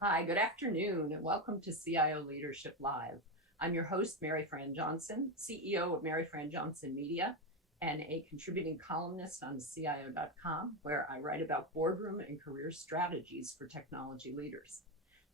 Hi, good afternoon, and welcome to CIO Leadership Live. I'm your host, Mary Fran Johnson, CEO of Mary Fran Johnson Media, and a contributing columnist on CIO.com, where I write about boardroom and career strategies for technology leaders.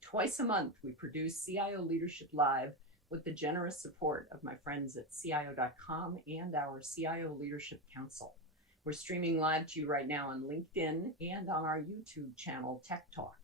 Twice a month, we produce CIO Leadership Live with the generous support of my friends at CIO.com and our CIO Leadership Council. We're streaming live to you right now on LinkedIn and on our YouTube channel, Tech Talk.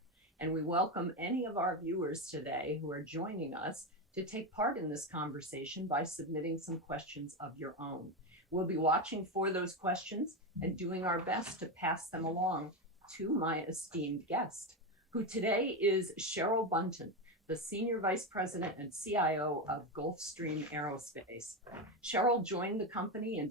And we welcome any of our viewers today who are joining us to take part in this conversation by submitting some questions of your own. We'll be watching for those questions and doing our best to pass them along to my esteemed guest, who today is Cheryl Bunton, the Senior Vice President and CIO of Gulfstream Aerospace. Cheryl joined the company in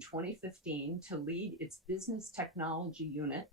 2015 to lead its business technology unit,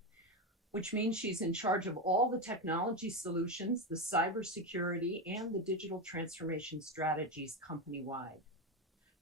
which means she's in charge of all the technology solutions, the cybersecurity, and the digital transformation strategies company-wide.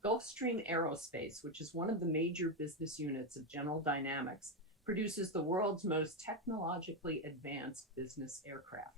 Gulfstream Aerospace, which is one of the major business units of General Dynamics, produces the world's most technologically advanced business aircraft.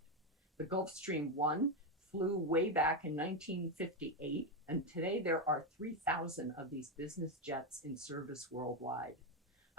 The Gulfstream 1 flew way back in 1958, and today there are 3,000 of these business jets in service worldwide.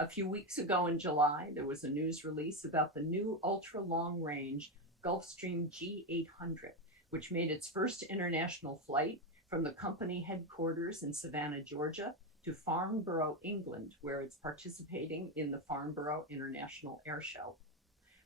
A few weeks ago in July, there was a news release about the new ultra-long-range Gulfstream G800, which made its first international flight from the company headquarters in Savannah, Georgia, to Farnborough, England, where it's participating in the Farnborough International Air Show.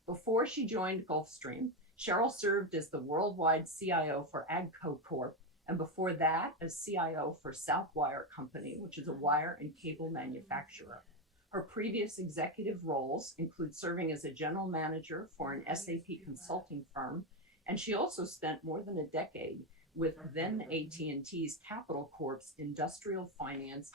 Before she joined Gulfstream, Cheryl served as the worldwide CIO for AGCO Corp, and before that as CIO for Southwire Company, which is a wire and cable manufacturer. Her previous executive roles include serving as a general manager for an SAP consulting firm, and she also spent more than a decade with then AT&T's Capital Corp's industrial finance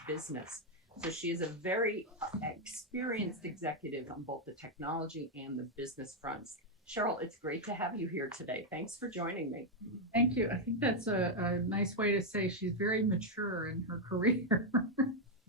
business. So she is a very experienced executive on both the technology and the business fronts. Cheryl, it's great to have you here today. Thanks for joining me. Thank you. I think that's a nice way to say she's very mature in her career.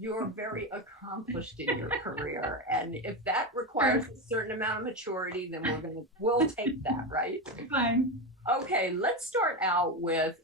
You're very accomplished in your career, and if that requires a certain amount of maturity, then we'll take that, right? Fine. Okay, let's start out with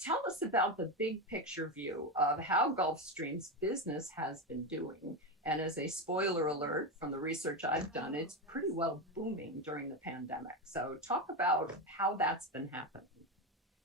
tell us about the big picture view of how Gulfstream's business has been doing. And as a spoiler alert from the research I've done, it's pretty well booming during the pandemic. So talk about how that's been happening.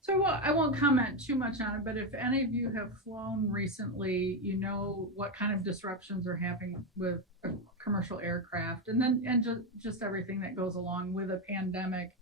So I won't comment too much on it, but if any of you have flown recently, you know what kind of disruptions are happening with a commercial aircraft, and just everything that goes along with a pandemic.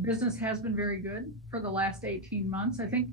Business has been very good for the last 18 months. I think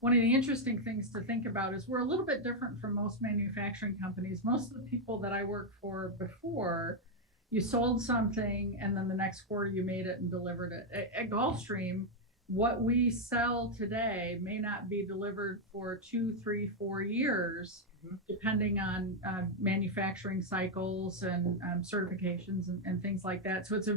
one of the interesting things to think about is we're a little bit different from most manufacturing companies. Most of the people that I worked for before, you sold something and then the next quarter you made it and delivered it. At Gulfstream, what we sell today may not be delivered for 2, 3, 4 years, depending on manufacturing cycles and certifications and things like that. So it's a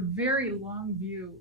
very long view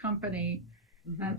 company.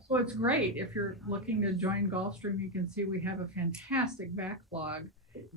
So it's great. If you're looking to join Gulfstream, you can see we have a fantastic backlog.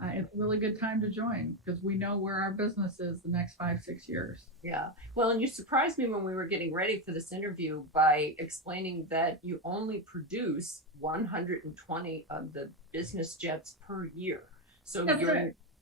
It's a really good time to join because we know where our business is the next 5, 6 years. Yeah. Well, and you surprised me when we were getting ready for this interview by explaining that you only produce 120 of the business jets per year. So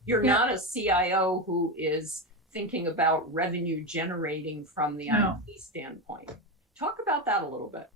you're not a CIO who is thinking about revenue generating from the IT standpoint. Talk about that a little bit.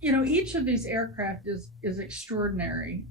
You know, each of these aircraft is extraordinary.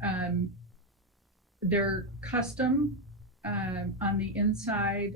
They're custom on the inside,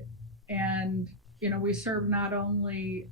and you know we serve not only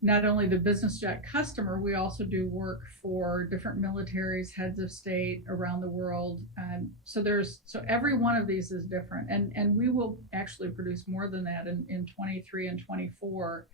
the business jet customer, we also do work for different militaries, heads of state around the world. So every one of these is different, and we will actually produce more than that in 23 and 24.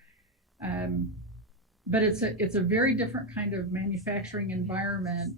But it's a very different kind of manufacturing environment.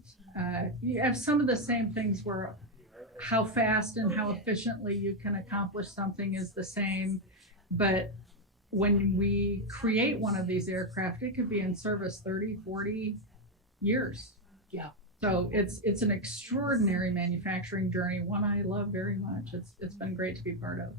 You have some of the same things where how fast and how efficiently you can accomplish something is the same, but when we create one of these aircraft, it could be in service 30, 40 years. Yeah. So it's an extraordinary manufacturing journey, one I love very much. It's been great to be part of.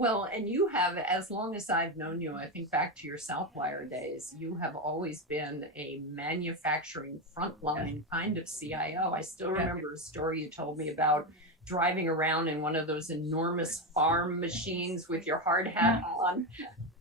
Well, and you have, as long as I've known you, I think back to your Southwire days, you have always been a manufacturing frontline kind of CIO. I still Yeah. remember a story you told me about driving around in one of those enormous farm machines with your hard hat on.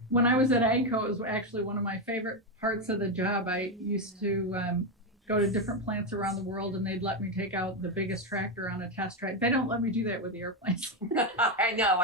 When I was at AGCO, it was actually one of my favorite parts of the job. I used to go to different plants around the world, and they'd let me take out the biggest tractor on a test track. They don't let me do that with the airplanes. I know.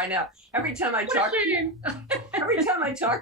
Every time I talk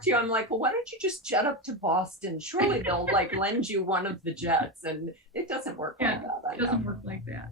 to you, I'm like, well, why don't you just jet up to Boston? Surely they'll like lend you one of the jets, and it doesn't work like that. I It doesn't know. work like that.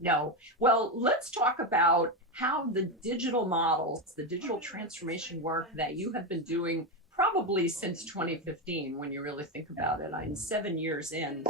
No. Well, let's talk about how the digital models, the digital transformation work that you have been doing probably since 2015, when you really think about it. I'm 7 years in.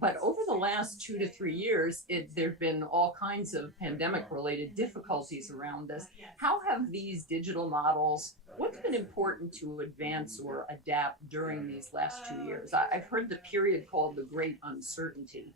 But over the last 2 to 3 years, there have been all kinds of pandemic related difficulties around this. How have these digital models, what's been important to advance or adapt during these last 2 years? I've heard the period called the Great Uncertainty.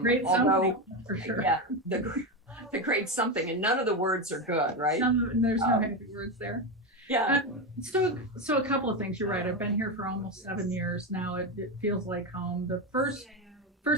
Great something, for sure. Yeah, the great something, and none of the words are good, right? There's no happy words there. Yeah. So a couple of things. You're right. I've been here for almost 7 years now. It feels like home. The first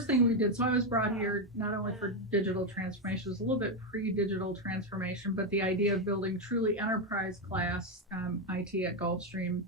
thing we did. So I was brought here not only for digital transformation, it was a little bit pre-digital transformation, but the idea of building truly enterprise class IT at Gulfstream.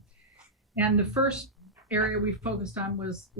And the first area we focused on was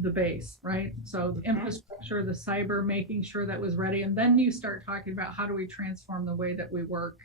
the base, right? So the infrastructure, the cyber, making sure that was ready. And then you start talking about how do we transform the way that we work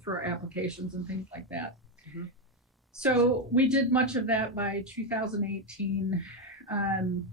for our applications and things like that. Mm-hmm. So we did much of that by 2018. And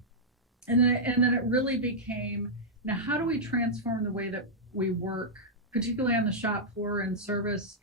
then it really became, now how do we transform the way that we work, particularly on the shop floor and service?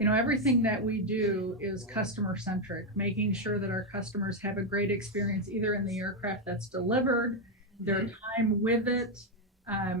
You know, everything that we do is customer centric, making sure that our customers have a great experience, either in the aircraft that's delivered, their time with it,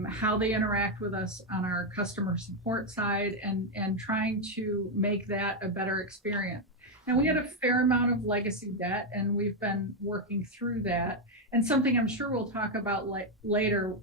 how they interact with us on our customer support side, and trying to make that a better experience. Now, we had a fair amount of legacy debt, and we've been working through that. And something I'm sure we'll talk about later,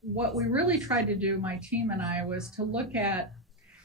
what we really tried to do, my team and I, was to look at,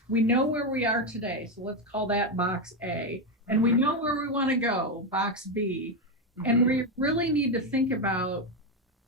we know where we are today, so let's call that box A. And we know where we want to go, box B. And we really need to think about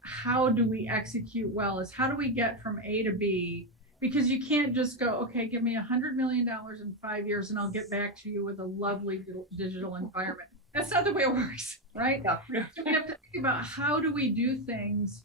how do we execute well, is how do we get from A to B? Because you can't just go, okay, give me $100 million in 5 years and I'll get back to you with a lovely digital environment. That's not the way it works, right? Yeah. So we have to think about how do we do things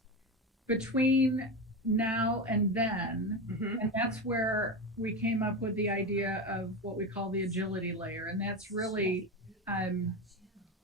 between now and then. And that's where we came up with the idea of what we call the agility layer. And that's really,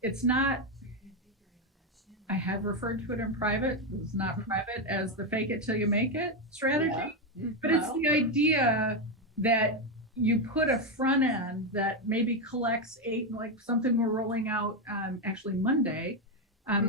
it's not, I have referred to it in private, it's not private, as the fake it till you make it strategy. But it's the idea that you put a front end that maybe collects 8, like something we're rolling out actually Monday,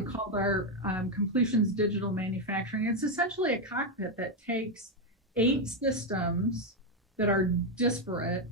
called our Completions Digital Manufacturing. It's essentially a cockpit that takes 8 systems that are disparate,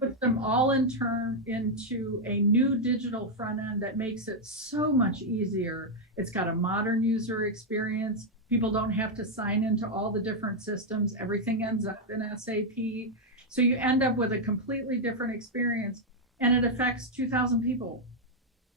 puts them all in turn into a new digital front end that makes it so much easier. It's got a modern user experience. People don't have to sign into all the different systems. Everything ends up in SAP. So you end up with a completely different experience, and it affects 2,000 people.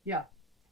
Yeah.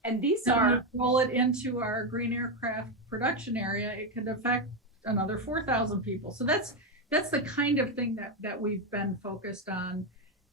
And these So are, roll it into our green aircraft production area, it could affect another 4,000 people. So that's the kind of thing that we've been focused on.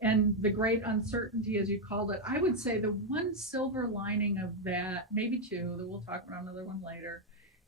And the great uncertainty, as you called it, I would say the one silver lining of that, maybe two, that we'll talk about another one later,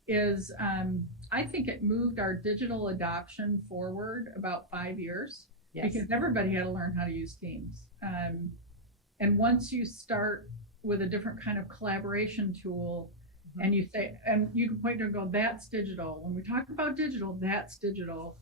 is I think it moved our digital adoption forward about 5 years. yes. Because everybody had to learn how to use Teams. And once you start with a different kind of collaboration tool, and you say, and you can point to and go, that's digital. When we talk about digital, that's digital.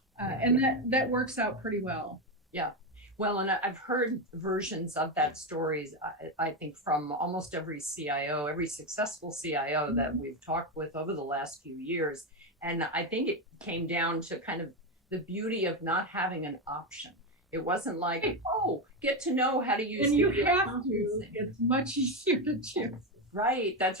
And that works out pretty well. Yeah. Well, and I've heard versions of that stories, I think, from almost every CIO, every successful CIO that we've talked with over the last few years. And I think it came down to kind of the beauty of not having an option. It wasn't like, oh, get to know how to use. And you have to. It's much easier to choose. Right. That's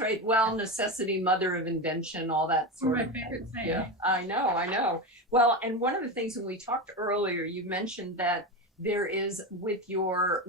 right. Well, necessity, mother of invention, all that sort of My favorite saying. Yeah, I know. Well, and one of the things when we talked earlier, you mentioned that there is with your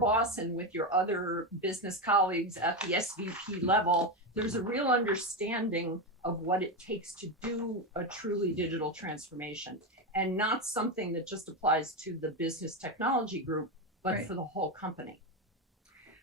boss and with your other business colleagues at the SVP level, there's a real understanding of what it takes to do a truly digital transformation, and not something that just applies to the business technology group, but Right. for the whole company.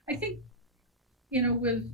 I think, you know, with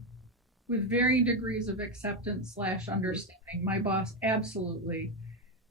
varying degrees of acceptance slash understanding, my boss absolutely,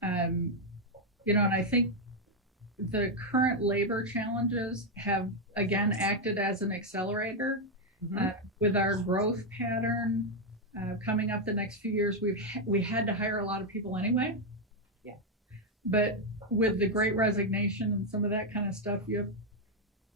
you know, and I think the current labor challenges have again acted as an accelerator. Mhm. With our growth pattern coming up the next few years, we had to hire a lot of people anyway. Yeah. But with the Great Resignation and some of that kind of stuff, you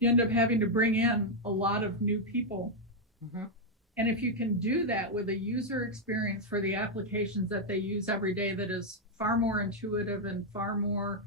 end up having to bring in a lot of new people. Mhm. And if you can do that with a user experience for the applications that they use every day that is far more intuitive and far more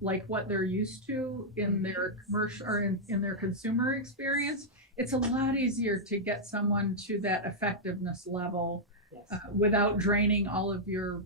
like what they're used to in their commercial or in their consumer experience, it's a lot easier to get someone to that effectiveness level Yes. without draining all of your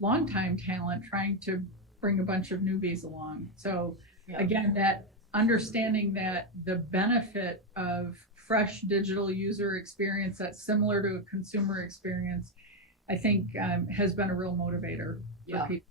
longtime talent trying to bring a bunch of newbies along. So Yeah. again, that understanding that the benefit of fresh digital user experience that's similar to a consumer experience, I think has been a real motivator for Yeah. people.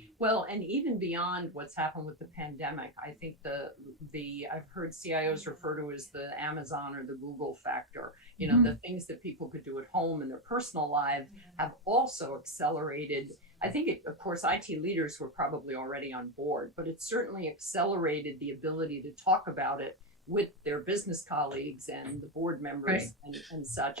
Well, and even beyond what's happened with the pandemic, I think I've heard CIOs refer to as the Amazon or the Google factor. You know, the things that people could do at home in their personal life have also accelerated. I think of course, IT leaders were probably already on board, but it certainly accelerated the ability to talk about it with their business colleagues and the board members and such.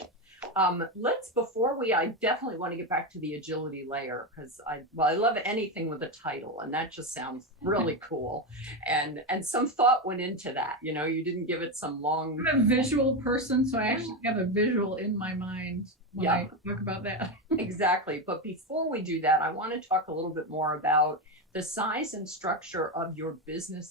I definitely want to get back to the agility layer, because I love anything with a title, and that just sounds really cool. And some thought went into that. You know, you didn't give it some long. I'm a visual person, so I actually have a visual in my mind when I talk about that. Exactly. But before we do that, I want to talk a little bit more about the size and structure of your business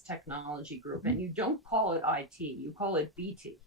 technology group. And you don't call it IT, you call it BT.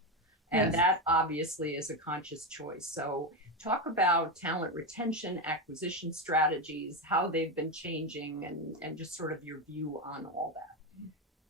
And Yes. that obviously is a conscious choice. So talk about talent retention, acquisition strategies, how they've been changing, and just sort of your view on all that.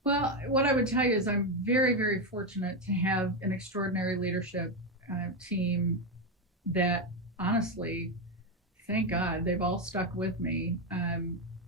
Well, what I would tell you is I'm very, very fortunate to have an extraordinary leadership team that honestly, thank God, they've all stuck with me.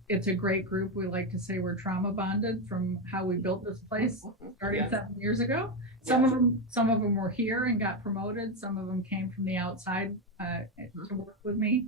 It's a great group. We like to say we're trauma bonded from how we built this place starting 7 years ago. Some of them were here and got promoted. Some of them came from the outside to work with me.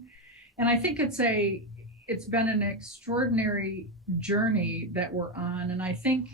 And I think it's been an extraordinary journey that we're on. And I think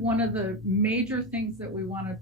one of the major things that we want to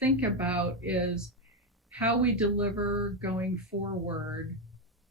think about is how we deliver going forward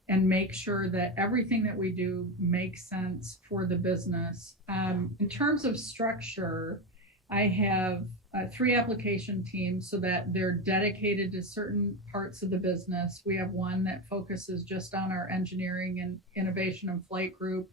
and make sure that everything that we do makes sense for the business. In terms of structure, I have 3 application teams so that they're dedicated to certain parts of the business. We have one that focuses just on our engineering and innovation and flight group,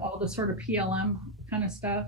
all the sort of PLM kind of stuff.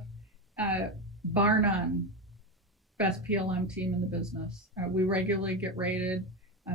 Bar none, best PLM team in the business. We regularly get rated.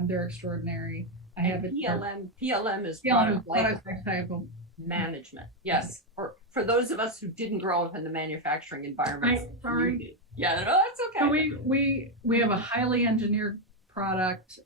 They're extraordinary. I have PLM is product lifecycle management. Yes. For those of us who didn't grow up in the manufacturing environment. Sorry. Yeah, no, that's okay. So we have a highly engineered product.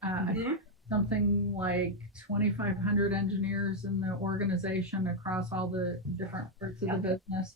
Something like 2,500 engineers in the organization across all the different parts of the business.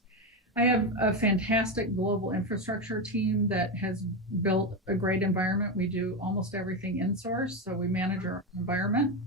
I have a fantastic global infrastructure team that has built a great environment. We do almost everything in source, so we manage our environment.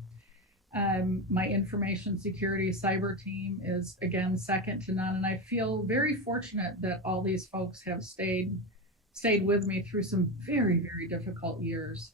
My information security cyber team is again second to none, and I feel very fortunate that all these folks have stayed with me through some very, very difficult years.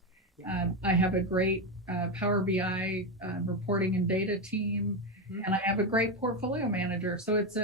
I have a great Power BI reporting and data team, and I have a great portfolio manager. So it's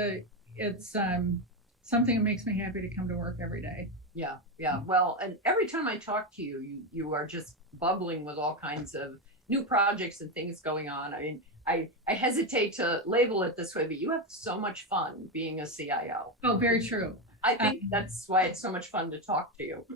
something that makes me happy to come to work every day. Yeah. Well, and every time I talk to you, you are just bubbling with all kinds of new projects and things going on. I mean, I hesitate to label it this way, but you have so much fun being a CIO. Oh, very true. I think that's why it's so much fun to talk to you.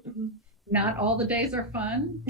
Not all the days are fun.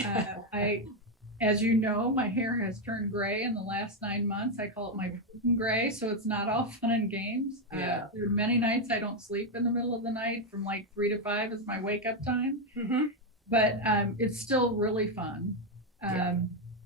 as you know, my hair has turned gray in the last 9 months. I call it my Putin gray, so it's not all fun and games. Yeah. There are many nights I don't sleep in the middle of the night from like 3 to 5 is my wake up time. Mm-hmm. But it's still really fun. Yeah.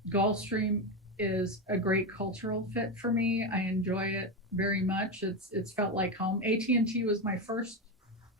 Gulfstream is a great cultural fit for me. I enjoy it very much. It's felt like home. AT&T was my first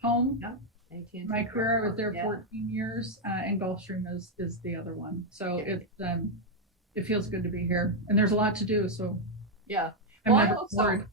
home. Yeah. AT&T. My career, I was there Yeah. 14 years, and Gulfstream is the other one. So Yeah. it feels good to be here, and there's a lot to do. So Yeah. I'm Well, never bored.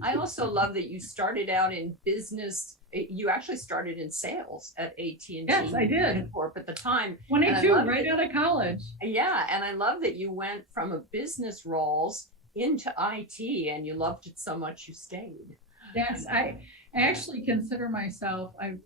I also love that you started out in business. You actually started in sales at AT&T. Yes, I did. Corp at the time. 22, love right it. out of college. Yeah, and I love that you went from a business roles into IT, and you loved it so much you stayed. Yes, I actually consider myself. I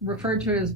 referred to as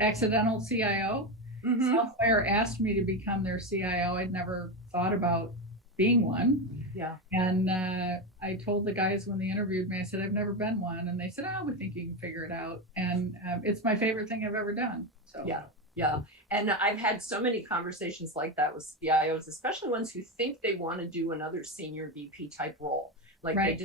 accidental CIO. Mm-hmm. Southwire asked me to become their CIO. I'd never thought about being one. Yeah. And I told the guys when they interviewed me, I said, I've never been one. And they said, oh, we think you can figure it out. And it's my favorite thing I've ever done. So Yeah. Yeah. And I've had so many conversations like that with CIOs, especially ones who think they want to do another senior VP type role. Like Right. they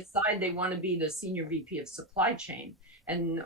decide they want to be the senior VP of supply chain. And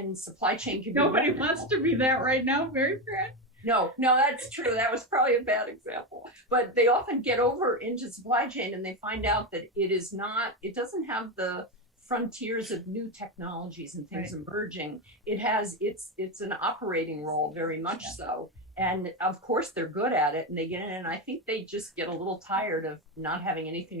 supply chain can nobody be wants to be that right now, Mary Fran. No, that's true. That was probably a bad example. But they often get over into supply chain and they find out that it doesn't have the frontiers of new technologies and things Right. emerging. It's an operating role, very much Yeah. so. And of course they're good at it and they get in, and I think they just get a little tired of not having anything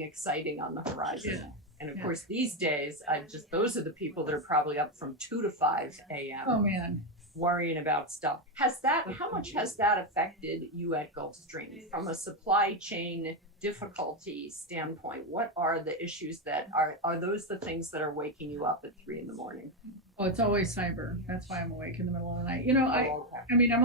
exciting on the horizon. Yeah. And of Yeah. course, these days, those are the people that are probably up from 2 to 5 a.m. Oh, man. worrying about stuff. How much has that affected you at Gulfstream from a supply chain difficulty standpoint? What are the issues that are those the things that are waking you up at 3 a.m? Oh, it's always cyber. That's why I'm awake in the middle of the night. Oh, okay. I mean, I'm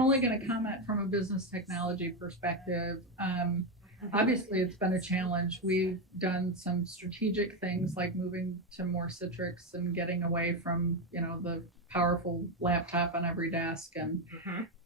only going to comment from a business technology perspective. Obviously, it's been a challenge. We've done some strategic things like moving to more Citrix and getting away from, the powerful laptop on every desk.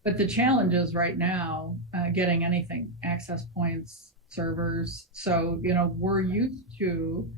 But the challenge is right now getting anything, access points, servers. So, we're used to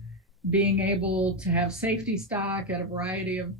being able to have safety stock at a variety of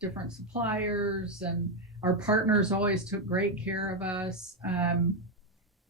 different suppliers, and our partners always took great care of us.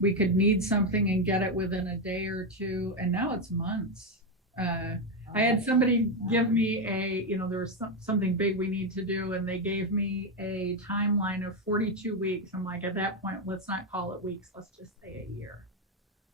We could need something and get it within a day or two, and now it's months. I had somebody give me there was something big we need to do, and they gave me a timeline of 42 weeks. I'm like, at that point, let's not call it weeks, let's just say a year.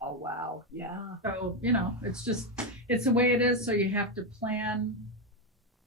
Oh, wow. Yeah. So, it's the way it is. So you have to plan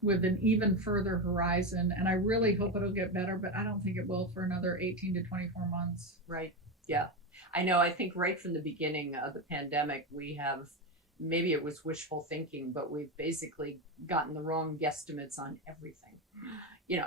with an even further horizon. And I really hope it'll get better, but I don't think it will for another 18 to 24 months. Right. Yeah. I know. I think right from the beginning of the pandemic, maybe it was wishful thinking, but we've basically gotten the wrong guesstimates on everything.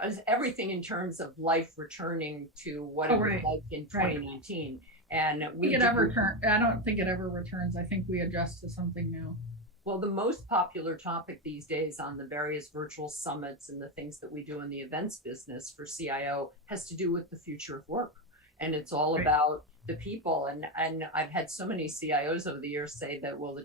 As everything in terms of life returning to what it was like in 2019. And I don't think it ever returns. I think we adjust to something new. Well, the most popular topic these days on the various virtual summits and the things that we do in the events business for CIO has to do with the future of work. And it's all about the people. And I've had so many CIOs over the years say that, well, the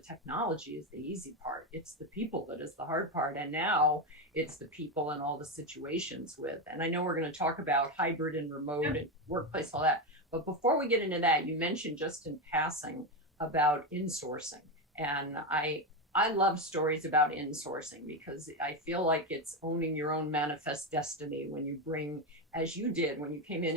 technology is the easy part. It's the people that is the hard part. And now it's the people and all the situations with. And I know we're going to talk about hybrid and remote and workplace, all that. But before we get into that, you mentioned just in passing about insourcing. And I love stories about insourcing because I feel like it's owning your own manifest destiny when you bring, as you did when you came in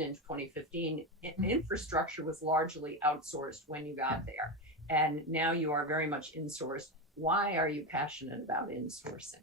2015, infrastructure was largely outsourced when you got there. And now you are very much insourced. Why are you passionate about insourcing?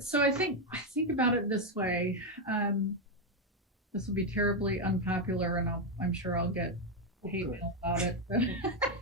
So I think about it this way. This will be terribly unpopular, and I'm sure I'll get hate mail about it.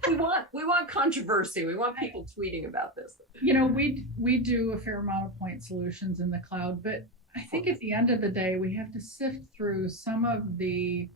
we want controversy. We want people tweeting about this. We do a fair amount of point solutions in the cloud, but I think at the end of the day, we have to sift through some of the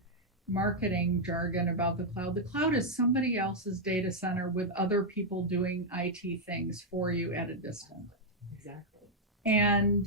marketing jargon about the cloud. The cloud is somebody else's data center with other people doing IT things for you at a distance. Exactly. And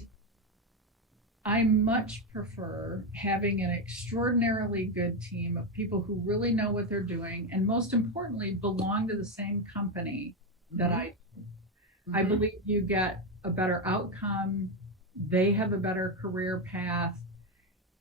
I much prefer having an extraordinarily good team of people who really know what they're doing and most importantly belong to the same company that Mhm. I Mhm. believe you get a better outcome. They have a better career path.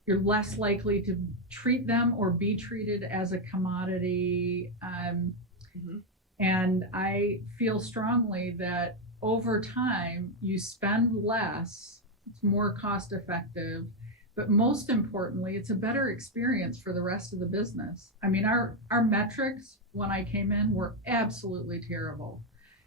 You're less likely to treat them or be treated as a commodity. Mhm. And I feel strongly that over time, you spend less, it's more cost effective, but most importantly, it's a better experience for the rest of the business. I mean, our metrics when I came in were absolutely terrible.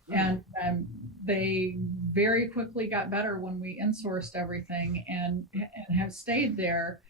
Mm. And they very quickly got better when we insourced everything and have stayed there.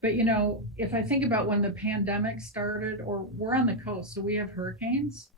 But you know, if I think about when the pandemic started, or we're on the coast, so we have hurricanes.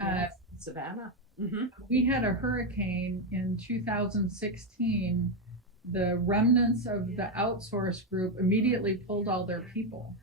Uh, Yes. Savannah. Mhm. we had a hurricane in 2016. The remnants of the outsource group immediately pulled all their people.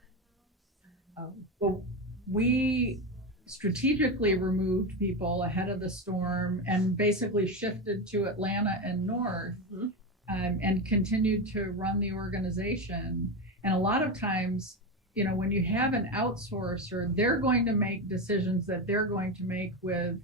Oh. Well, we strategically removed people ahead of the storm and basically shifted to Atlanta and north, Mhm. and continued to run the organization. And a lot of times, you know, when you have an outsourcer, they're going to make decisions that they're going to make with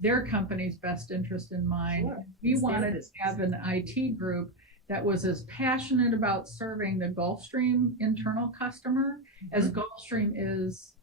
their company's best interest in mind. Sure. We It's their wanted to business. have an IT group that was as passionate about serving the Gulfstream internal customer as Mhm. Gulfstream is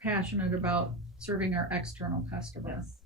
passionate about serving our external customer. Yes.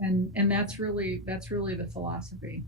And that's really the philosophy.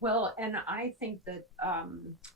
Well, and I think that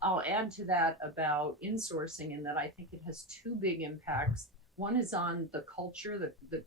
I'll add to that about insourcing, in that I think it has two big impacts. One is on the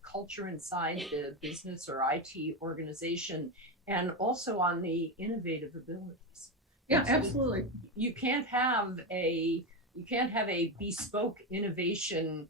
culture inside the business or IT organization, and also on the innovative abilities. Yeah, It's absolutely. you can't have a you can't have a bespoke innovation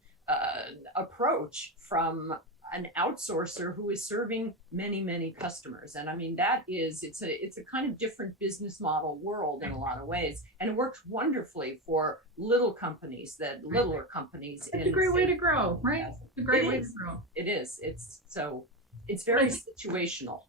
approach from an outsourcer who is serving many customers. And I mean, it's a kind of different business model world in a lot of ways, and it works wonderfully for littler companies It's a in, great way say, to grow, right? yes. It's a It great way to is, grow. it's But I very think, situational.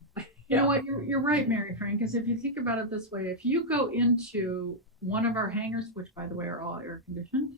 you know Yeah. what, you're right, Mary Frank, because if you think about it this way, if you go into one of our hangars, which by the way are all air conditioned,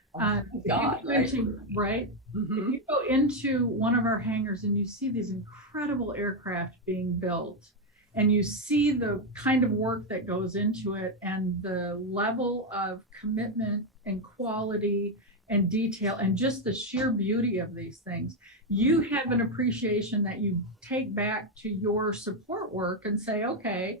Oh, thank if you God, go right? into, right, if Mm-hmm. you go into one of our hangars and you see these incredible aircraft being built, and you see the kind of work that goes into it and the level of commitment and quality and detail and just the sheer beauty of these things, you have an appreciation that you take back to your support work and say, okay,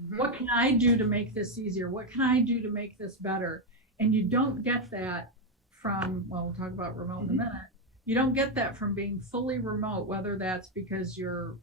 Mm-hmm. what can I do to make this easier? What can I do to make this better? And you don't get that from, well, we'll talk about remote in a Mm-hmm. minute. You don't get that from being fully remote, whether that's because you're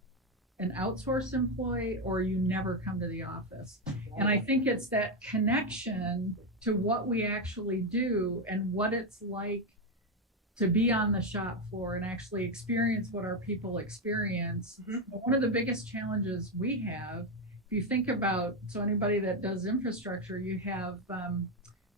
an outsourced employee or you never come to the office. And I think it's that connection to what we actually do and what it's like to be on the shop floor and actually experience what our people experience. Mhm. One of the biggest challenges we have, if you think about, so anybody that does infrastructure, you have,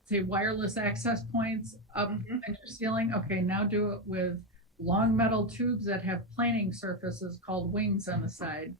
say, wireless access points up Mhm. in your ceiling. Okay, now do it with long metal tubes that have planing surfaces called wings on the side.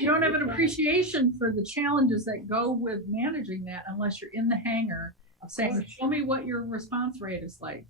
You don't have an appreciation for the challenges that go with managing that unless you're in the hangar Of saying, course. show me what your response rate is like.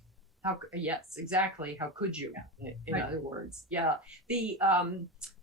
Yes, exactly. How could you? In Right. other words, yeah. The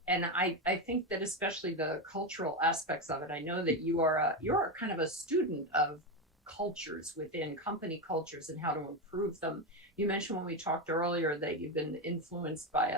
and I think that especially the cultural aspects of it. I know that you're kind of a student of cultures within company cultures and how to improve them. You mentioned when we talked earlier that you've been influenced by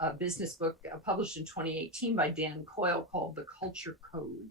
a business book published in 2018 by Dan Coyle called The Culture Code.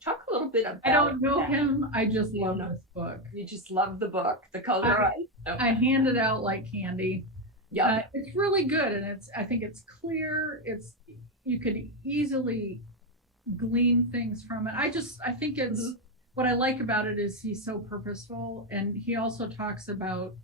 Talk a little bit I about don't know that. him. I just You love know, this book. you just love the book, The Color. I, Right? I hand it out like candy. Yep. It's really good, and I think it's clear. You could easily glean things from it. I think it's Mhm. what I like about it is he's so purposeful, and he also talks about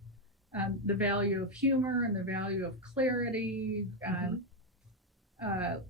the value of humor and the value of clarity. Mhm.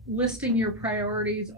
Listing your priorities,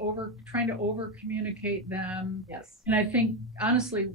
trying to over communicate them. Yes. And I think honestly,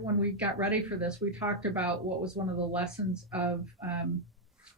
when we got ready for this, we talked about what was one of the lessons of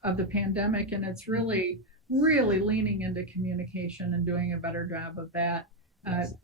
the pandemic, and it's really really leaning into communication and doing a better job of that. Yes.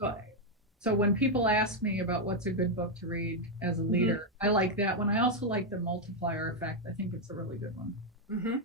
So So when people ask me about what's a good book to read as a leader, I like that one. I also like The Multiplier Effect. I think it's a really good one. Mm-hmm.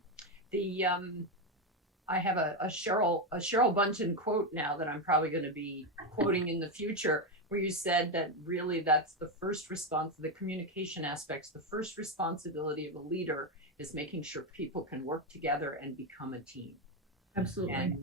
The I have a Cheryl Bunton quote now that I'm probably going to be quoting in the future, where you said that really that's the first response, the communication aspects, the first responsibility of a leader is making sure people can work together and become a team. Absolutely. And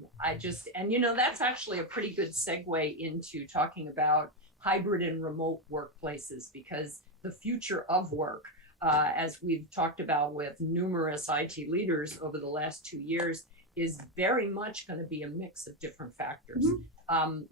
that's actually a pretty good segue into talking about hybrid and remote workplaces, because the future of work, as we've talked about with numerous IT leaders over the last 2 years, is very much going to be a mix of different factors.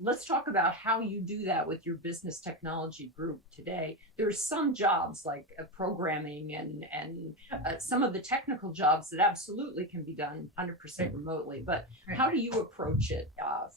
Let's talk about how you do that with your business technology group today. There's some jobs like programming and some of the technical jobs that absolutely can be done 100% remotely. But how do you approach it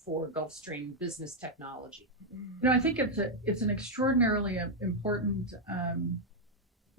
for Gulfstream Business Technology? I think it's an extraordinarily important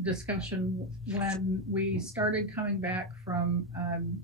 discussion. When we started coming back from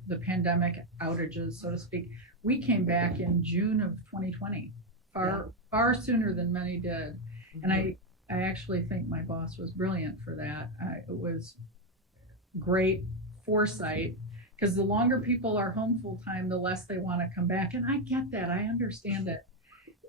the pandemic outages, so to speak, we came back in June of 2020, far sooner than many did. And I actually think my boss was brilliant for that. It was great foresight, because the longer people are home full time, the less they want to come back. And I get that, I understand it.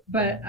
But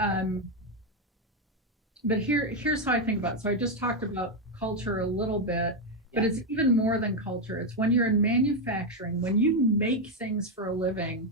here's how I think about it. So I just talked about culture a little bit, but it's even more than culture. It's when you're in manufacturing, when you make things for a living,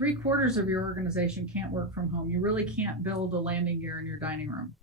3/4 of your organization can't work from home. You really can't build a landing gear in your dining room,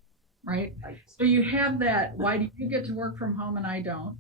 right? So you have that. Why do you get to work from home and I don't?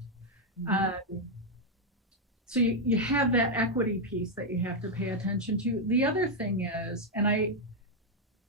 So you have that equity piece that you have to pay attention to. The other thing is, and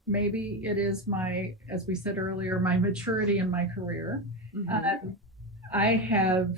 maybe it is my, as we said earlier, my maturity in my career. I have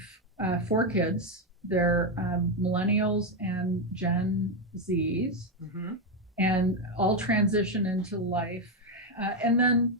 4 kids. They're millennials and Gen Zs, and all transition into life. And then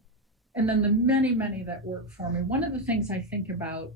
the many that work for me. One of the things I think about,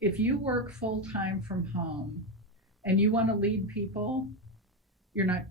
if you work full time from home and you want to lead people, you're not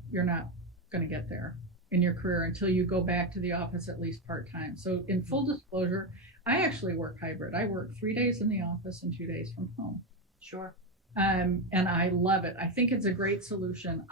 going to get there in your career until you go back to the office at least part-time. So in full disclosure, I actually work hybrid. I work 3 days in the office and 2 days from home. Sure. And I love it. I think it's a great solution.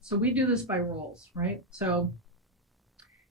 So we do this by roles, right? So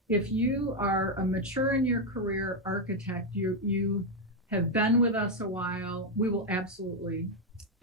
if you are a mature in your career architect, you have been with us a while, we will absolutely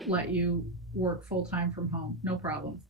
let you work full-time from home, no problem.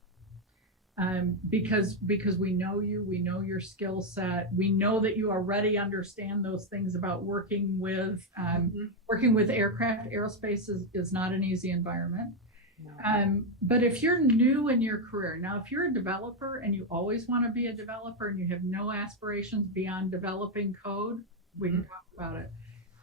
Because we know you, we know your skill set, we know that you already understand those things about working with aircraft. Aerospace is not an easy environment. No. But if you're new in your career, now if you're a developer and you always want to be a developer and you have no aspirations beyond developing code, we can talk about it.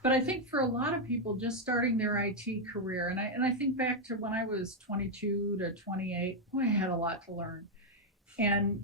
But I think for a lot of people just starting their IT career, and I think back to when I was 22 to 28, boy, I had a lot to learn. And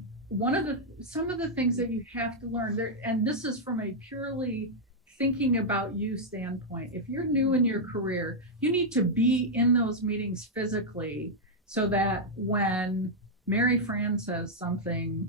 some of the things that you have to learn there, and this is from a purely thinking about you standpoint. If you're new in your career, you need to be in those meetings physically, so that when Mary Fran says something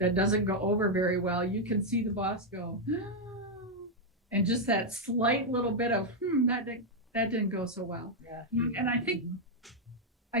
that doesn't go over very well, you can see the boss go, and just that slight little bit of that didn't go so well. And I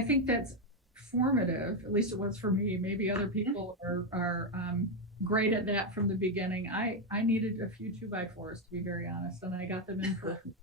think that's formative. At least it was for me. Maybe other people are great at that from the beginning. I needed a few 2x4s, to be very honest, and I got them in person.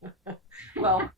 Well,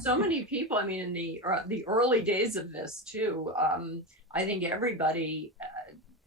so many people, I mean, in the early days of this too, I think everybody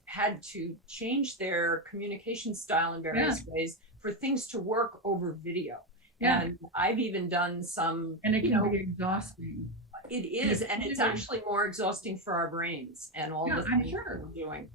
had to change their communication style in various ways for things to work over video. And I've even done some, and it can be exhausting. It is, and it's actually more exhausting for our brains and all the things we're doing.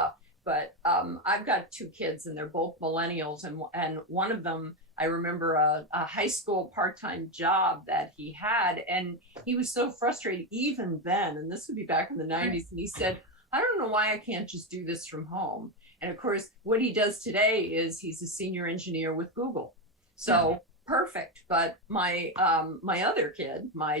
But I've got 2 kids, and they're both millennials, and one of them, I remember a high school part-time job that he had, and he was so frustrated even then, and this would be back in the 90s, and he said, I don't know why I can't just do this from home. And of course, what he does today is he's a senior engineer with Google. So perfect. But my other kid, my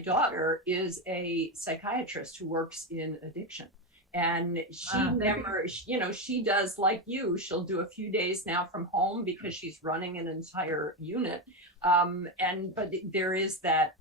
daughter, is a psychiatrist who works in addiction. And she Maybe. never, she does like you. She'll do a few days now from home because she's running an entire unit. But there is that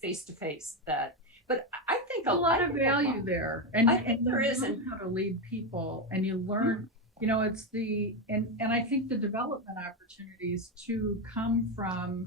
face to face that. But I think A lot of value there, and I think and there you is, learn how to lead people, and you learn, it's and I think the development opportunities to come from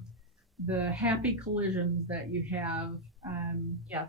the happy collisions that you have. Yeah.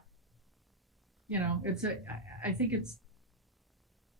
I think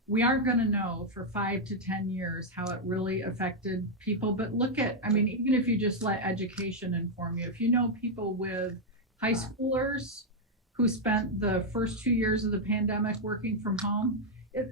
we aren't going to know for 5 to 10 years how it really affected people. But look at, I mean, even if you just let education inform you, if you know people with high schoolers who spent the first 2 years of the pandemic working from home,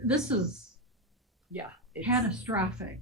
this is catastrophic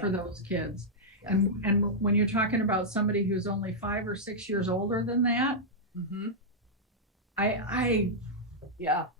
for those kids. Yes. And when you're talking about somebody who's only 5 or 6 years older than that,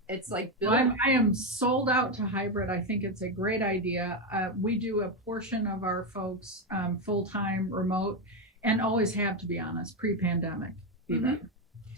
it's like I am sold out to hybrid. I think it's a great idea. We do a portion of our folks full-time remote, and always have, to be honest, pre-pandemic even.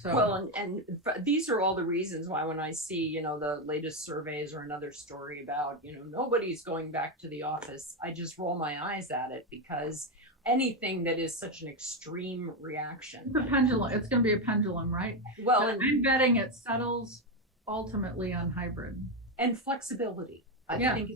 So well, and these are all the reasons why when I see, the latest surveys or another story about, nobody's going back to the office, I just roll my eyes at it, because anything that is such an extreme reaction. It's a pendulum. It's going to be a pendulum, right? Well, and I'm betting it settles ultimately on hybrid and flexibility. I think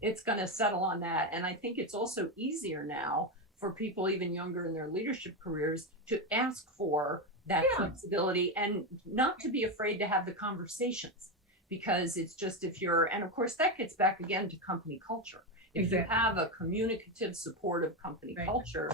it's gonna settle on that. And I think it's also easier now for people even younger in their leadership careers to ask for that flexibility, and not to be afraid to have the conversations, because it's just, and of course that gets back again to company culture. If you have a communicative, supportive company culture,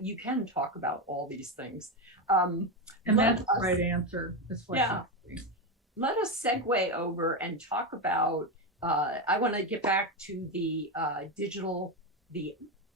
you can talk about all these things. And that's the right answer is flexibility. Let us segue over and talk about, I want to get back to the the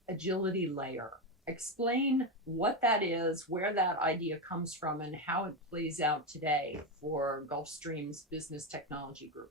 agility layer. Explain what that is, where that idea comes from, and how it plays out today for Gulfstream's Business Technology Group.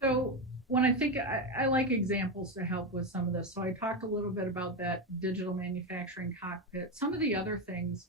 So when I think, I like examples to help with some of this. So I talked a little bit about that digital manufacturing cockpit. Some of the other things,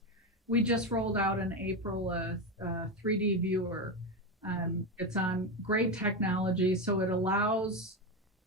we just rolled out in April a 3D viewer. It's on great technology, so it allows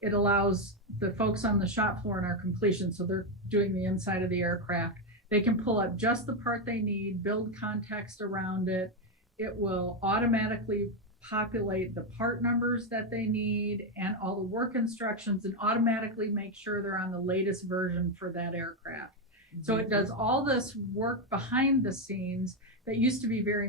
the folks on the shop floor in our completion, so they're doing the inside of the aircraft, they can pull up just the part they need, build context around it. It will automatically populate the part numbers that they need and all the work instructions, and automatically make sure they're on the latest version for that aircraft. So it does all this work behind the scenes that used to be very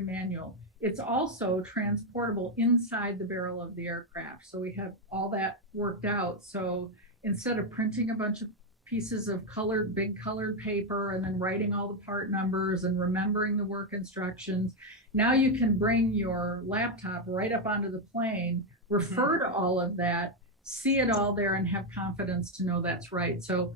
manual. It's also transportable inside the barrel of the aircraft. So we have all that worked out. So instead of printing a bunch of pieces of big colored paper and then writing all the part numbers and remembering the work instructions, now you can bring your laptop right up onto the plane, refer to all of that, see it all there, and have confidence to know that's right. So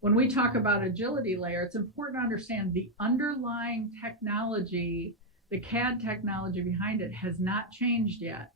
when we talk about agility layer, it's important to understand the underlying technology, the CAD technology behind it has not changed yet.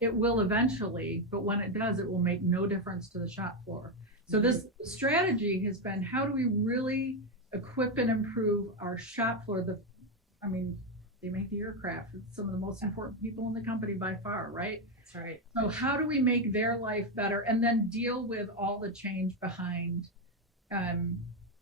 It will eventually, but when it does, it will make no difference to the shop floor. So this strategy has been, how do we really equip and improve our shop floor? They make the aircraft. It's some of the most important people in the company by far, right? That's right. So how do we make their life better, and then deal with all the change behind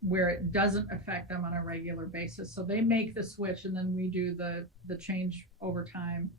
where it doesn't affect them on a regular basis? So they make the switch, and then we do the change over time.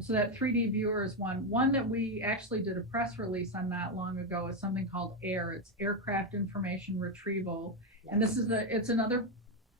So that 3D viewer is one that we actually did a press release on not long ago, is something called AIR. It's Aircraft Information Retrieval. Yes. And it's another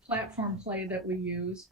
platform play that we use.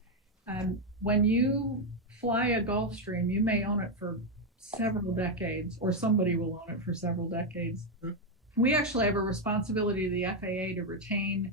When you fly a Gulfstream, you may own it for several decades, or somebody will own it for several decades. We actually have a responsibility to the FAA to retain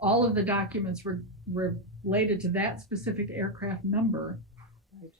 all of the documents related to that specific aircraft number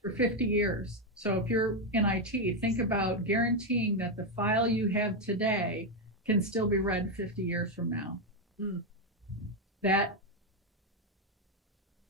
for 50 years. So if you're in IT, think about guaranteeing that the file you have today can still be read 50 years from now.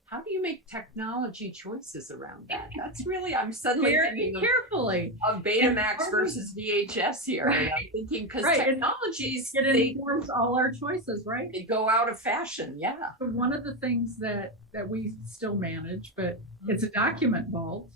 How do you make technology choices around that? That's really, I'm suddenly thinking carefully of Betamax versus VHS here. Right. And I'm thinking, because technologies, it informs all our choices, right? They go out of fashion, But one of the things that we still manage, but it's a document vault.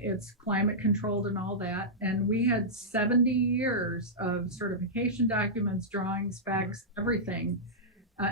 It's climate controlled and all that. And we had 70 years of certification documents, drawings, specs, everything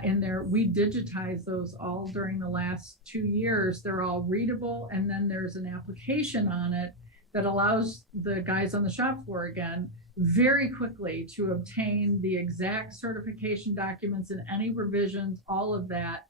in there. We digitized those all during the last 2 years. They're all readable. And then there's an application on it that allows the guys on the shop floor again very quickly to obtain the exact certification documents and any revisions, all of that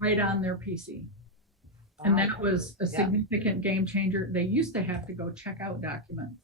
right on their PC. And that was a significant game changer. They used to have to go check out documents.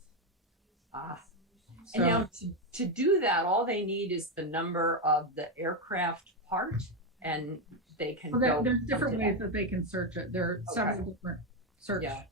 And now to do that, all they need is the number of the aircraft part, and they can go. There's different ways that they can search it. There are several different search. Yeah.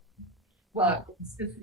Well, it's it's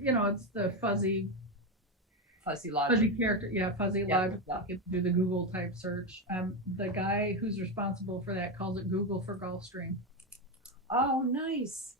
the fuzzy logic. Fuzzy character, fuzzy logic. You can do the Google type search. The guy who's responsible for that calls it Google for Gulfstream. Oh, nice.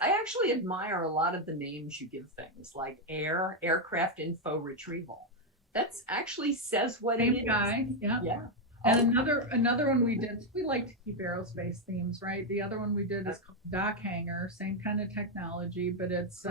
I actually admire a lot of the names you give things, like aircraft info retrieval. That's actually says what Same it is. Guy, yeah. And another one we did. We like to keep aerospace themes, right? The other one we did is called Dock Hanger, same kind of technology, but it's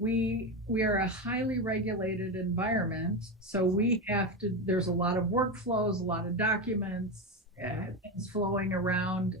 we are a highly regulated environment, so we have to. There's a lot of workflows, a lot of documents, things flowing around.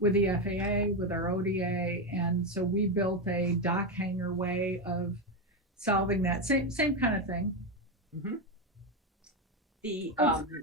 With the FAA, with our ODA, and so we built a dock hanger way of solving that same kind of thing. Mm-hmm. The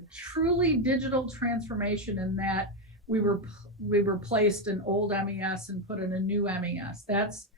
truly digital transformation in that we replaced an old MES and put in a new MES. That's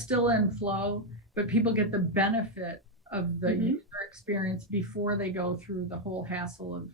still in flow, but people get the benefit of the user experience before they go through the whole hassle of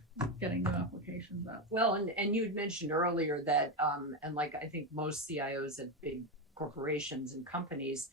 getting new applications up. Well, and you had mentioned earlier that, and like I think most CIOs at big corporations and companies,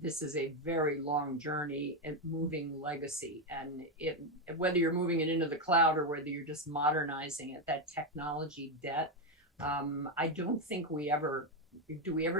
this is a very long journey in moving legacy, and whether you're moving it into the cloud or whether you're just modernizing it, that technology debt, I don't think we ever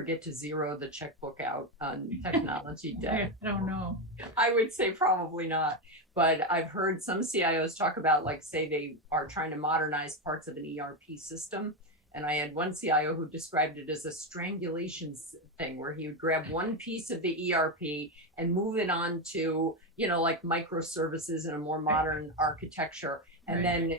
get to zero the checkbook out on technology debt? I don't know. I would say probably not. But I've heard some CIOs talk about, like, say they are trying to modernize parts of an ERP system. And I had one CIO who described it as a strangulation thing where he would grab one piece of the ERP and move it on to, like microservices and a more modern architecture. And then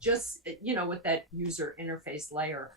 just, with that user interface layer,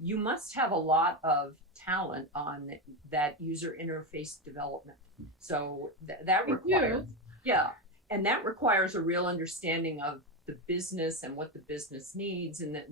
you must have a lot of talent on that user interface development. So that requires, and that requires a real understanding of the business and what the business needs, and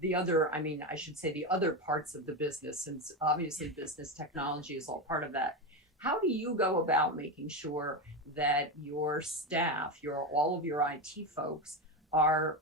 the other, I should say the other parts of the business, since obviously business technology is all part of that. How do you go about making sure that your staff, all of your IT folks are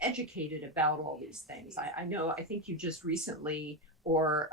educated about all these things? I think you just recently, or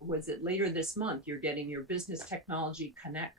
was it later this month, you're getting your Business Technology Connect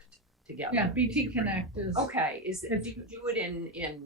together. Yeah, BT Connect is. Okay, do you do it in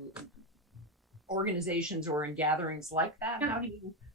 organizations or in gatherings like that? Yeah.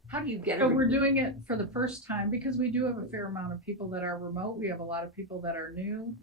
How do you get it? So we're doing it for the first time because we do have a fair amount of people that are remote. We have a lot of people that are new.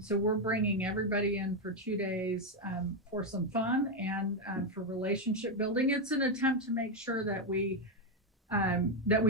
So we're bringing everybody in for 2 days for some fun and for relationship building. It's an attempt to make sure that we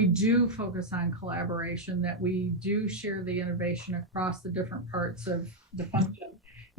do focus on collaboration, that we do share the innovation across the different parts of the function.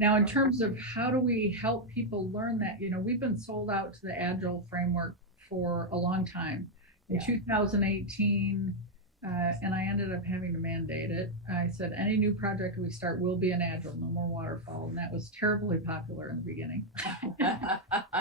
Now, in terms of how do we help people learn that, we've been sold out to the Agile framework for a long time. In 2018, and I ended up having to mandate it. I said, any new project we start will be an Agile, no more waterfall. And that was terribly popular in the beginning.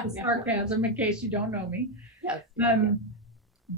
Sarcasm, in case you don't know me. Yes.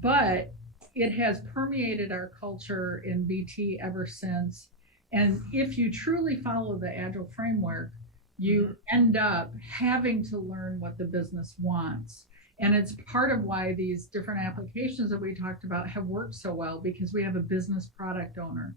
But it has permeated our culture in BT ever since. And if you truly follow the Agile framework, you end up having to learn what the business wants. And it's part of why these different applications that we talked about have worked so well, because we have a business product owner.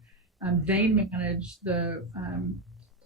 They manage the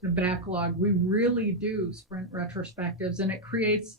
backlog. We really do sprint retrospectives, and it creates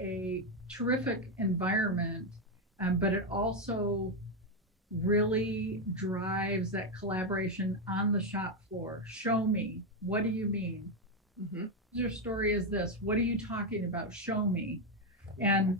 a terrific environment, but it also really drives that collaboration on the shop floor. Show me. What do you mean? Your story is this. What are you talking about? Show me. And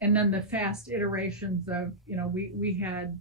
then the fast iterations of, we had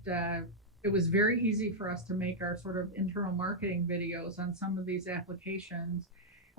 it was very easy for us to make our sort of internal marketing videos on some of these applications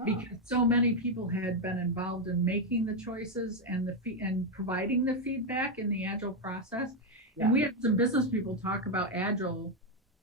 because so many people had been involved in making the choices and and providing the feedback in the agile process. Yeah. And we had some business people talk about agile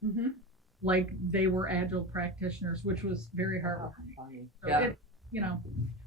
Mm-hmm. like they were agile practitioners, which was very heartwarming. Funny. So Yeah. it,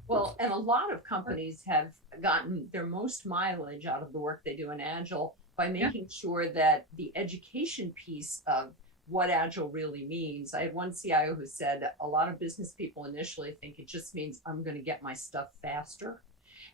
Well, and a lot of companies have gotten their most mileage out of the work they do in Agile by making sure that the education piece of what Agile really means. I had one CIO who said a lot of business people initially think it just means I'm going to get my stuff faster.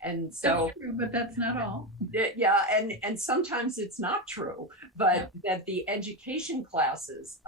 And so, that's true, but that's not all. yeah, and sometimes it's not true, but that the education classes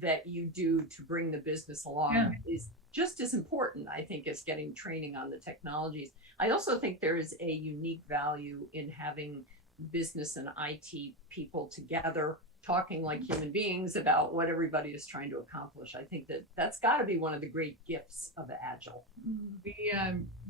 that you do to bring the business along is just as important, I think, as getting training on the technologies. I also think there is a unique value in having business and IT people together talking like human beings about what everybody is trying to accomplish. I think that that's got to be one of the great gifts of Agile.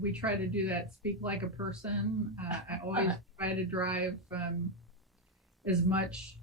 We try to do that. Speak like a person. I always try to drive as much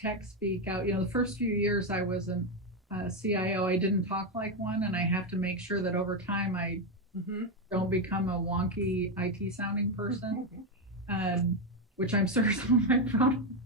tech speak out. The first few years I was a CIO, I didn't talk like one, and I have to make sure that over time I don't become a wonky IT sounding person, which I'm sure some of my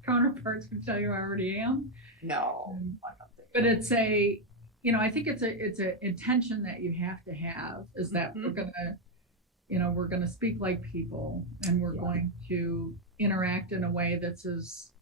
counterparts would tell you I already am. No, I don't think. But it's I think it's a intention that you have to have is that we're gonna speak like people, and we're going to interact in a way that's as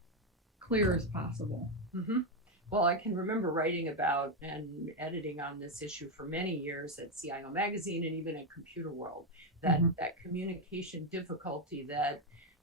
clear as possible. Well, I can remember writing about and editing on this issue for many years at CIO Magazine and even at Computer World, that communication difficulty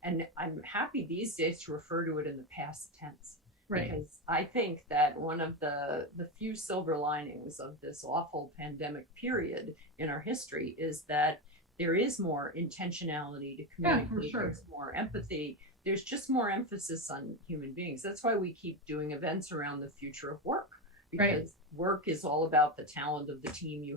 and I'm happy these days to refer to it in the past tense. Right. Because I think that one of the few silver linings of this awful pandemic period in our history is that there is more intentionality to communicate. For sure. There's more empathy. There's just more emphasis on human beings. That's why we keep doing events around the future of work, because work is all about the talent of the team you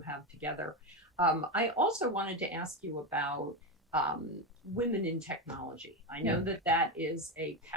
have together. I also wanted to ask you about women in technology. I know that is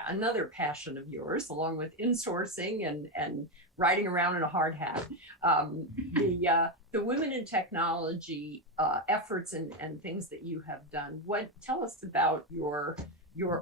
another passion of yours, along with insourcing and riding around in a hard hat. The women in technology efforts and things that you have done. Tell us about your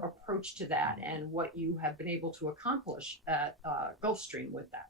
approach to that and what you have been able to accomplish at Gulfstream with that.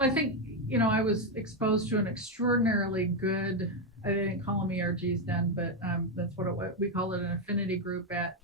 I think, I was exposed to an extraordinarily good, I didn't call them ERGs then, but that's what we call it, an affinity group at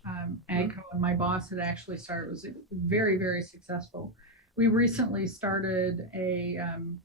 AGCO. And my boss had actually started, it was very, very successful. We recently started a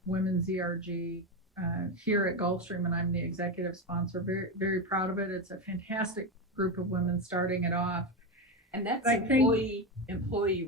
women's ERG here at Gulfstream, and I'm the executive sponsor. Very, very proud of it. It's a fantastic group of women starting it off. And that's employee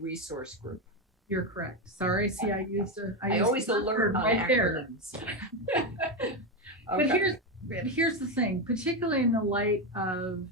resource group. You're correct. Sorry, see, I always alert on acronyms. But here's the thing, particularly in the light of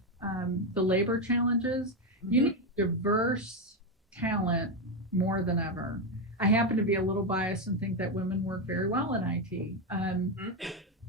the labor challenges, you need diverse talent more than ever. I happen to be a little biased and think that women work very well in IT.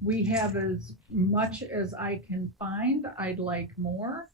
We have as much as I can find. I'd like more.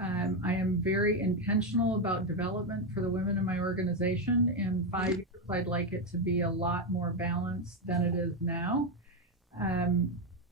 I am very intentional about development for the women in my organization. In 5 years, I'd like it to be a lot more balanced than it is now.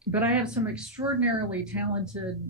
But I have some extraordinarily talented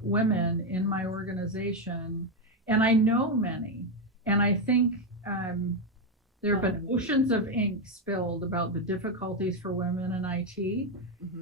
women in my organization, and I know many. And I think there have been oceans of ink spilled about the difficulties for women in IT.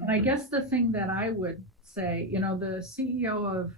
And I guess the thing that I would say, the CEO of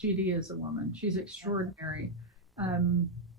GD is a woman. She's extraordinary.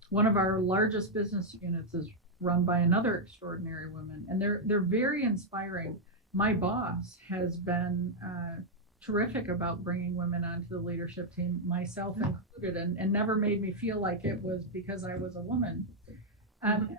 One of our largest business units is run by another extraordinary woman, and they're very inspiring. My boss has been terrific about bringing women onto the leadership team, myself included, and never made me feel like it was because I was a woman. And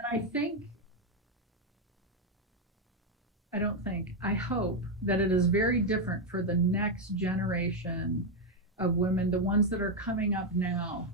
I hope that it is very different for the next generation of women, the ones that are coming up now.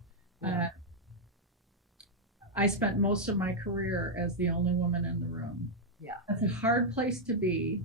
I spent most of my career as the only woman in the room. Yeah. That's a hard place to be.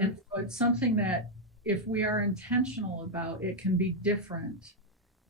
And so it's something that if we are intentional about, it can be different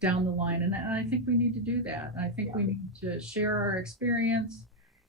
down the line. And I think we need to do that. I think we need to share our experience,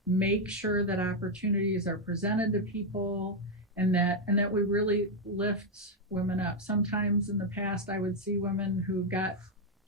make sure that opportunities are presented to people, and that we really lift women up. Sometimes in the past, I would see women who got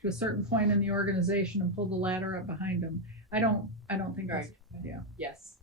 to a certain point in the organization and pulled the ladder up behind them. I don't think that's Right. a good idea.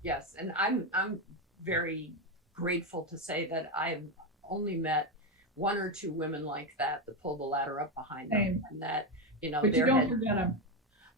Yes, and I'm very grateful to say that I've only met one or two women like that pull the ladder up behind them, Same. and that you know But you there don't had forget them.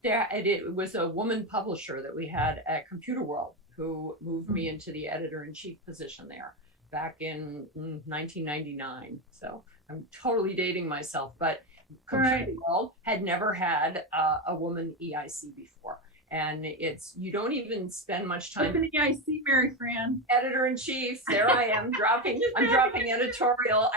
there and it was a woman publisher that we had at Computer World who moved me into the editor-in-chief position there back in 1999. So I'm totally dating myself, but Computer Right. World had never had a woman EIC before. And it's, you don't even spend much time. Open EIC, Mary Fran. Editor-in-chief, there I am I'm dropping editorial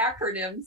acronyms.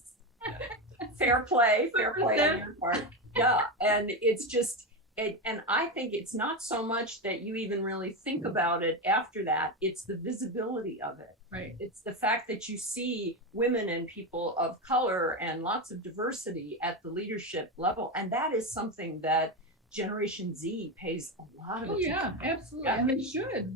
Fair play on your part. Yeah, and it's just, and I think it's not so much that you even really think about it after that, it's the visibility of it. Right. It's the fact that you see women and people of color and lots of diversity at the leadership level. And that is something that Generation Z pays a lot of attention. Yeah, absolutely. Yeah. And they should.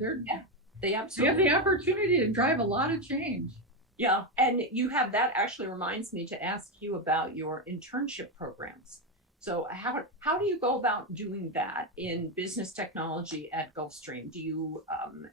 They They have absolutely. the opportunity to drive a lot of change. Yeah, and you have, that actually reminds me to ask you about your internship programs. So how do you go about doing that in business technology at Gulfstream? Do you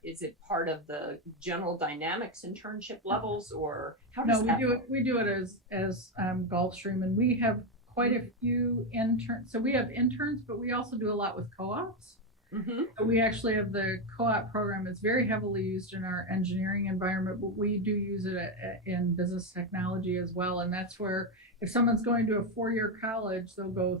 is it part of the General Dynamics internship levels, or how does No, that we do it as Gulfstream, and we have quite a few interns. So we have interns, but we also do a lot with co-ops. Mm-hmm. So we actually have the co-op program. It's very heavily used in our engineering environment, but we do use it in business technology as well. And that's where, if someone's going to a 4-year college, they'll go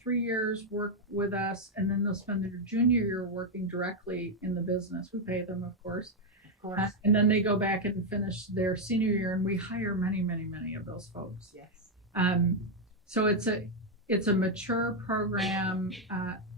3 years, work with us, and then they'll spend their junior year working directly in the business. We pay them, of course. Of course. And then they go back and finish their senior year, and we hire many of those folks. Yes. So it's a mature program.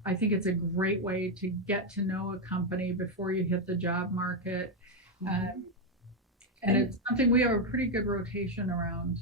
I think it's a great way to get to know a company before you hit the job market. And it's something we have a pretty good rotation around.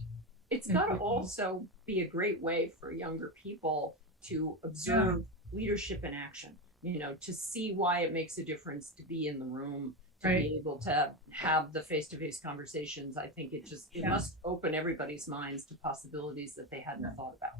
It's got to also be a great way for younger people to observe leadership in action, to see why it makes a difference to be in the room, to be able to have the face-to-face conversations. I think it must open everybody's minds to possibilities that they hadn't thought about.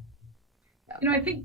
I think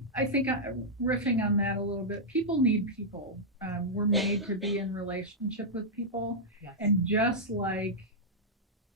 riffing on that a little bit, people need people. We're made to be in relationship with people. Yes. And just like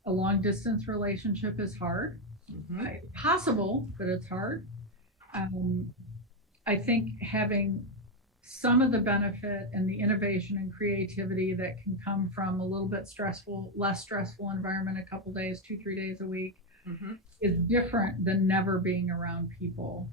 a long distance relationship is hard, possible, but it's hard. I think having some of the benefit and the innovation and creativity that can come from a little bit less stressful environment, a couple days, 2-3 days a week, is different than never being around people.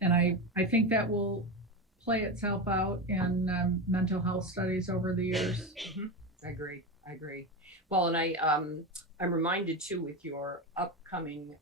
And I think that will play itself out in mental health studies over the years. I agree. Well, and I'm reminded too, with your upcoming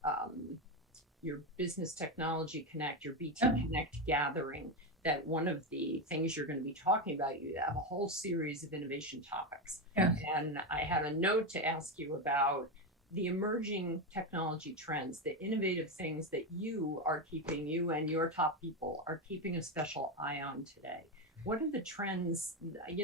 your Business Technology Connect, your BT Connect gathering, that one of the things you're going to be talking about, you have a whole series of innovation topics. Yes. And I had a note to ask you about the emerging technology trends, the innovative things that you and your top people are keeping a special eye on today. What are the trends?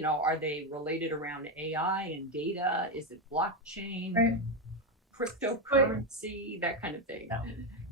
Are they related around AI and data? Is it blockchain, cryptocurrency, that kind of thing?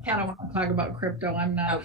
I don't want to talk about crypto. I'm not.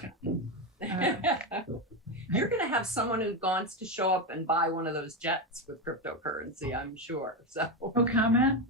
You're going to have someone who wants to show up and buy one of those jets with cryptocurrency, I'm sure. So no comment.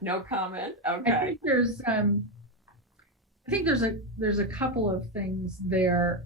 No comment. Okay. I think there's a couple of things there.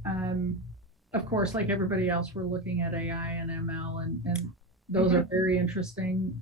Of course, like everybody else, we're looking at AI and ML, and those are very interesting.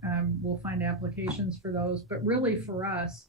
We'll find applications for those, but really for us,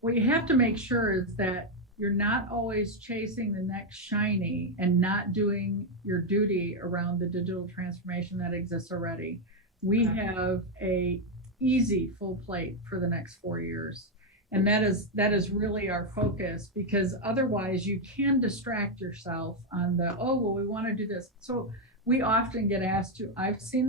what you have to make sure is that you're not always chasing the next shiny and not doing your duty around the digital transformation that exists already. We have a easy full plate for the next 4 years. And that is really our focus, because otherwise you can distract yourself on we want to do this. So we often get asked I've seen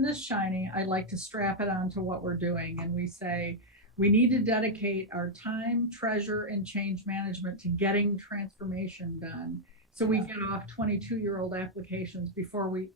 this shiny, I'd like to strap it onto what we're doing. And we say, we need to dedicate our time, treasure, and change management to getting transformation done. So we get off 22-year-old applications before we,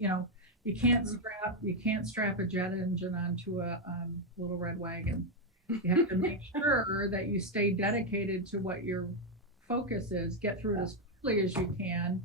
You can't strap a jet engine onto a little red wagon. You have to make sure that you stay dedicated to what your focus is, get through it as quickly as you can.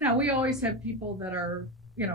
Now, we always have people that are,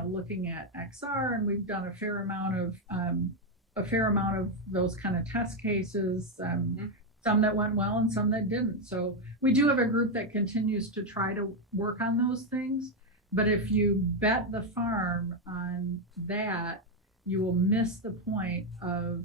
looking at XR, and we've done a fair amount of those kind of test cases, some that went well and some that didn't. So we do have a group that continues to try to work on those things. But if you bet the farm on that, you will miss the point of,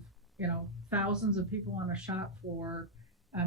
thousands of people on a shop floor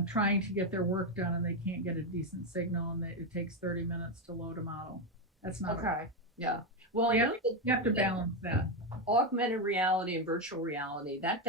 trying to get their work done, and they can't get a decent signal, and it takes 30 minutes to load a model. That's not okay. Yeah. Well, you have to balance that. Augmented reality and virtual reality, that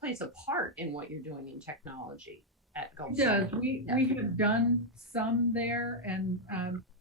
plays a part in what you're doing in technology at Gulfstream. It does. We have done some there, and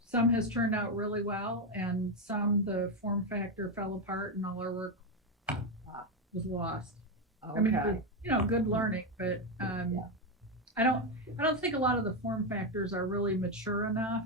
some has turned out really well, and some the form factor fell apart, and all our work was lost. Okay. I mean, good learning, but I don't think a lot of the form factors are really mature enough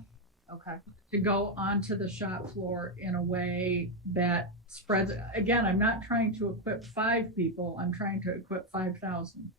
to go onto the shop floor in a way that spreads. Again, I'm not trying to equip 5 people. I'm trying to equip 5,000.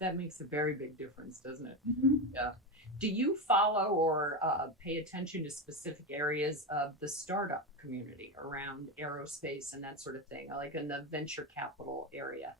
That makes a very big difference, doesn't it? Mm-hmm. Yeah. Do you follow or pay attention to specific areas of the startup community around aerospace and that sort of thing, like in the venture capital area?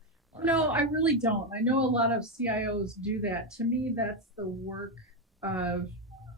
No, I really don't. I know a lot of CIOs do that. To me, that's the work of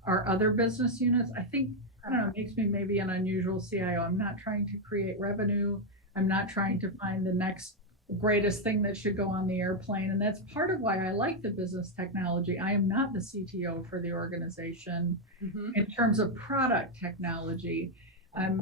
our other business units. I think, I don't know, it makes me maybe an unusual CIO. I'm not trying to create revenue. I'm not trying to find the next greatest thing that should go on the airplane. And that's part of why I like the business technology. I am not the CTO for the organization in terms of product technology.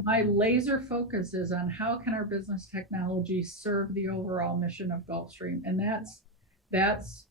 My laser focus is on how can our business technology serve the overall mission of Gulfstream. And that's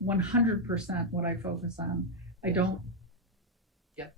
100% what I focus on. I don't. Yeah.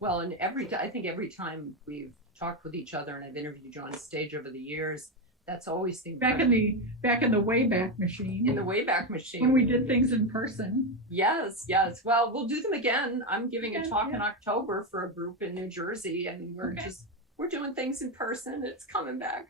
Well, and I think every time we've talked with each other and I've interviewed you on stage over the years, that's always the back in the Wayback Machine. In the Wayback Machine. When we did things in person. Yes. Well, we'll do them again. I'm giving a talk in October for a group in New Jersey, and we're doing things in person. It's coming back.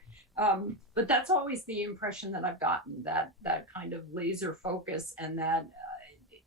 But that's always the impression that I've gotten, that kind of laser focus and that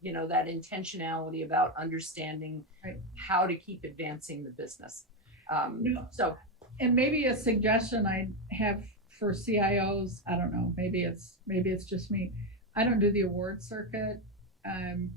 that intentionality about understanding how to keep advancing the business. And maybe a suggestion I have for CIOs, I don't know, maybe it's just me. I don't do the award circuit.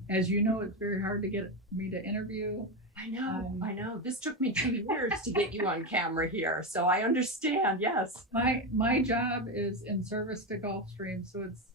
As you know, it's very hard to get me to interview. I know. This took me 2 years to get you on camera here, so I understand. Yes. My job is in service to Gulfstream, so it's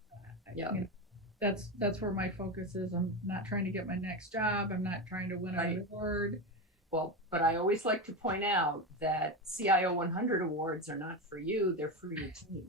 that's where my focus is. I'm not trying to get my next job. I'm not trying to win an award. Well, but I always like to point out that CIO 100 awards are not for you, they're for your team.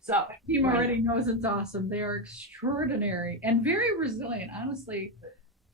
So my team already knows it's awesome. They are extraordinary and very resilient. Honestly,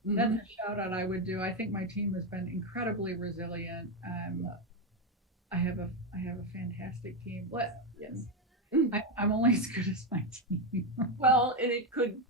that's a shout out I would do. I think my team has been incredibly resilient. I have a fantastic team. Yes. I'm only as good as my team. Well, and it could,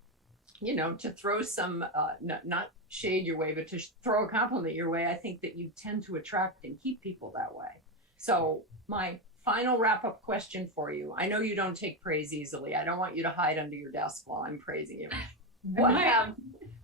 to throw some, not shade your way, but to throw a compliment your way, I think that you tend to attract and keep people that way. So my final wrap-up question for you. I know you don't take praise easily. I don't want you to hide under your desk while I'm praising you.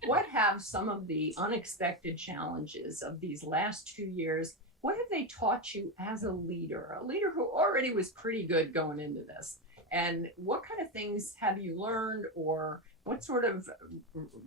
What have some of the unexpected challenges of these last 2 years, what have they taught you as a leader who already was pretty good going into this? And what kind of things have you learned, or what sort of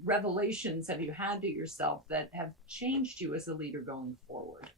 revelations have you had to yourself that have changed you as a leader going forward?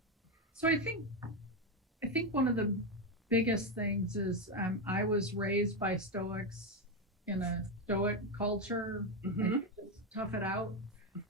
So I think one of the biggest things is I was raised by Stoics in a Stoic culture. And just tough it out.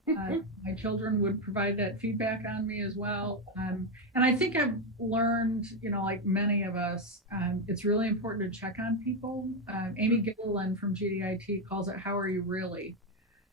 My children would provide that feedback on me as well. And I think I've learned, like many of us, it's really important to check on people. Amy Gilliland from GDIT calls it, "How are you really?"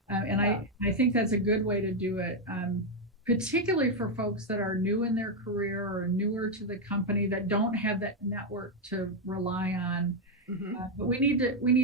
I think that's a good way to do it, particularly for folks that are new in their career or newer to the company that don't have that network to rely on. But we need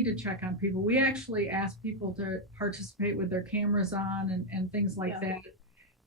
to check on people. We actually ask people to participate with their cameras on and things like that,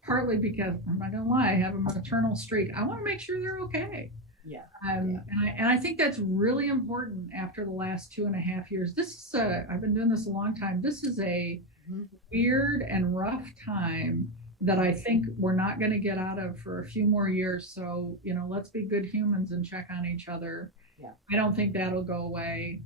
partly because I'm not gonna lie, I have a maternal streak. I want to make sure they're okay. Yeah. And I think that's really important after the last 2.5 years. This is I've been doing this a long time. This is a Mhm. weird and rough time that I think we're not going to get out of for a few more years. So, let's be good humans and check on each other. Yeah. I don't think that'll go away.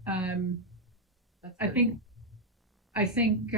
That's I good. think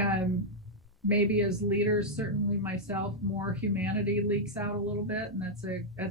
maybe as leaders, certainly myself, more humanity leaks out a little bit, and that's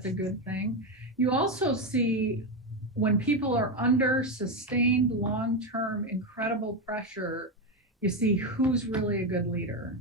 a good thing. You also see when people are under sustained, long-term, incredible pressure, you see who's really a good leader,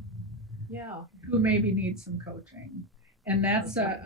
Yeah. who maybe needs some coaching, and that's Okay.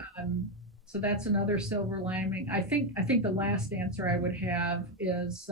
so that's another silver lining. I think the last answer I would have is,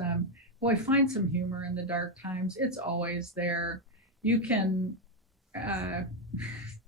boy, find some humor in the dark times. It's always there. You can,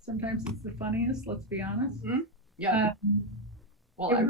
sometimes it's the funniest, let's be honest. Yeah. Um, Well, it I